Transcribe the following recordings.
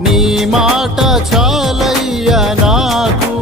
నీ మాట చాలయ్యా నాకు,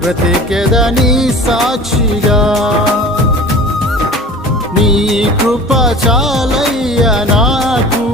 బ్రతికెదని సాక్షిగా. నీ కృప చాలయ్యా నాకు,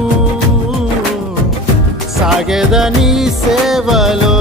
సాగెదని సేవలో.